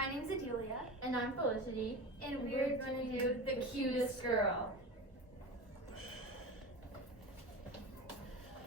My name's Adelia. And I'm Felicity. And we're going to do The Cutest Girl.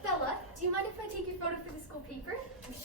Bella, do you mind if I take your photo for the school paper?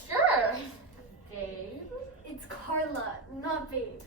Sure. Babe? It's Carla, not Babe.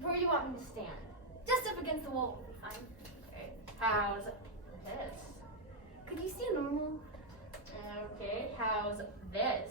Where do you want me to stand? Just up against the wall will be fine. Okay. How's this? Could you stand normal? Okay. How's this?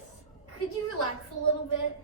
Could you relax a little bit?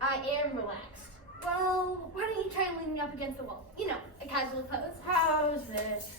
I am relaxed. Well, why don't you try leaning up against the wall? You know, a casual pose. How's this?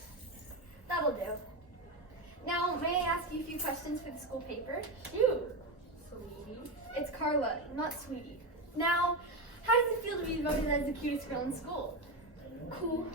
That'll do. Now, may I ask you a few questions for the school paper? Shoot, sweetie. It's Carla, not Sweetie. Now, how does it feel to be voted as the cutest girl in school? Cool.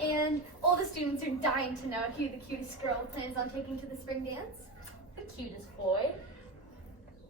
And all the students are dying to know who the cutest girl plans on taking to the spring dance. The cutest boy.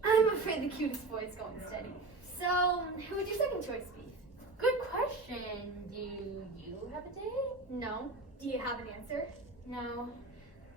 I'm afraid the cutest boy is going steady. So, who would your second choice be? Good question. Do you have a date? No. Do you have an answer? No.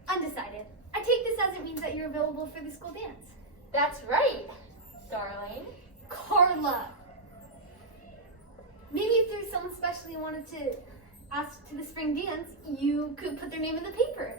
Undecided. I take this as it means that you're available for the school dance. That's right, darling. Carla! Maybe if there's someone special you wanted to ask to the spring dance, you could put their name in the paper.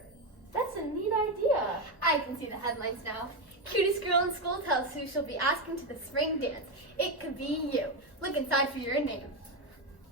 That's a neat idea. I can see the headlines now. Cutest girl in school tells who she'll be asking to the spring dance. It could be you. Look inside for your name.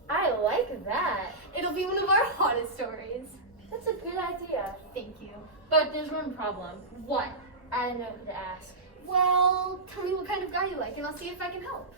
I like that. It'll be one of our hottest stories. That's a good idea. Thank you. But there's one problem. What? I don't know who to ask. Well, tell me what kind of guy you like and I'll see if I can help.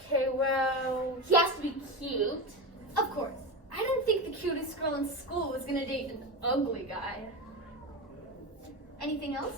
Okay, well, he has to be cute. Of course. I didn't think the cutest girl in school was gonna date an ugly guy. Anything else?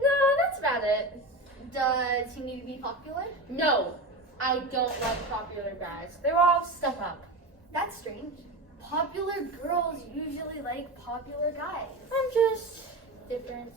No, that's about it. Does he need to be popular? No, I don't like popular guys. They're all stuck up. That's strange. Popular girls usually like popular guys. I'm just different.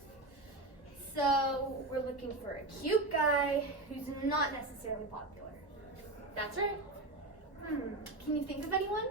So we're looking for a cute guy who's not necessarily popular. That's right. Can you think of anyone?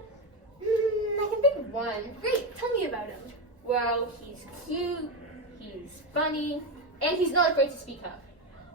I can think of one. Great, tell me about him. Well, he's cute, he's funny, and he's not afraid to speak up.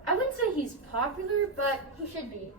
I wouldn't say he's popular, but he should be.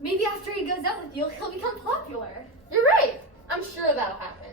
Maybe after he goes out with you, he'll become popular. You're right. I'm sure that'll happen.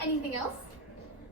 Anything else?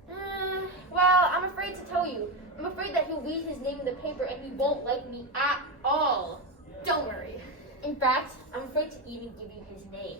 Well, I'm afraid to tell you. I'm afraid that he'll read his name in the paper and he won't like me at all. Don't worry. In fact, I'm afraid to even give you his name.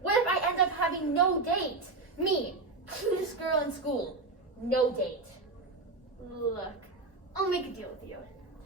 What if I end up having no date? Me, cutest girl in school, no date. Look, I'll make a deal with you.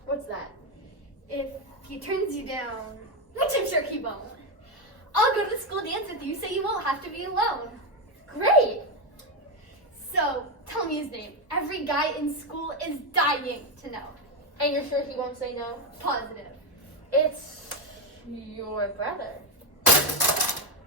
What's that? If he turns you down, which I'm sure he won't, I'll go to the school dance with you so you won't have to be alone. Great! So, tell me his name. Every guy in school is dying to know. And you're sure he won't say no? Positive. It's your brother.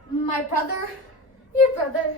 My brother? Your brother.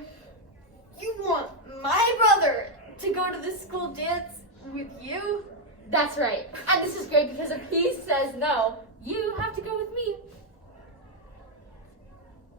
You want my brother to go to the school dance with you? That's right. And this is great because if he says no, you have to go with me.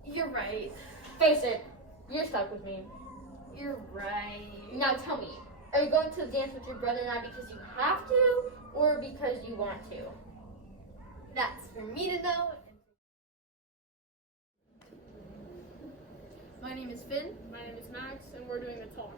You're right. Face it, you're stuck with me. You're right. Now tell me, are you going to the dance with your brother now because you have to or because you want to? That's for me to know. My name is Finn. My name is Max, and we're doing a talk.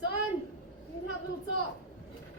Son, we can have a little talk.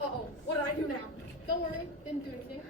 Uh-oh, what did I do now? Don't worry, didn't do anything.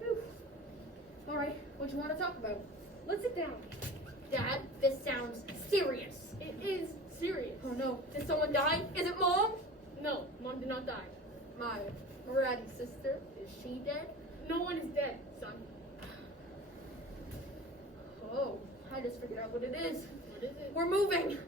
Whew. All right, what you want to talk about? Let's sit down. Dad, this sounds serious. It is serious. Oh no, did someone die? Is it Mom? No, Mom did not die. My bratty sister, is she dead? No one is dead, son. Oh, I just figured out what it is. What is it? We're moving.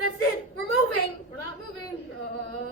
That's it. We're moving. We're not moving.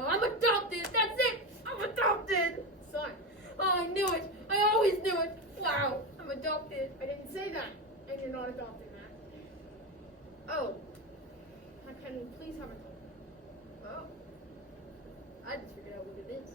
I'm adopted. That's it. I'm adopted. Son. Oh, I knew it. I always knew it. Wow. I'm adopted. I didn't say that. And you're not adopted, Matt. Oh. Can we please have a... Oh. I just figured out what it is.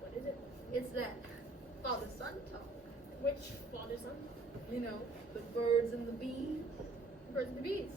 What is it? It's that father-son talk. Which father-son? You know, the birds and the bees. Birds and the bees.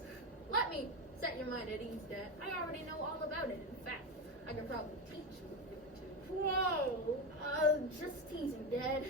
Let me set your mind at ease, Dad. I already know all about it. In fact, I could probably teach you a thing or two. Whoa! Just teasing, Dad.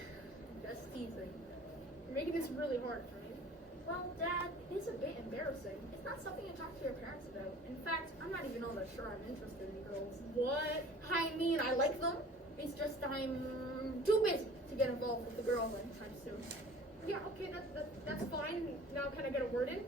really hard for me. Well, Dad, it is a bit embarrassing. It's not something you talk to your parents about. In fact, I'm not even all that sure I'm interested in girls. What? I mean, I like them. It's just I'm too busy to get involved with the girl anytime soon. Yeah, okay, that's fine. Now can I get a word in?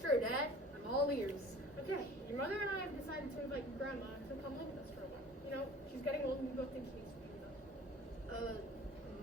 Sure, Dad. I'm all ears. Okay, your mother and I have decided to invite your grandma to come live with us for a while. You know, she's getting old and we both think she needs to be with us.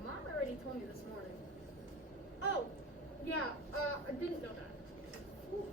Mom already told me this morning. Oh, yeah, I didn't know that. Whew.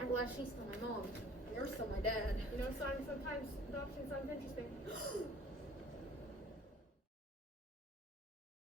I'm glad she's still my mom. You're still my dad. You know, son, sometimes adoption sounds interesting.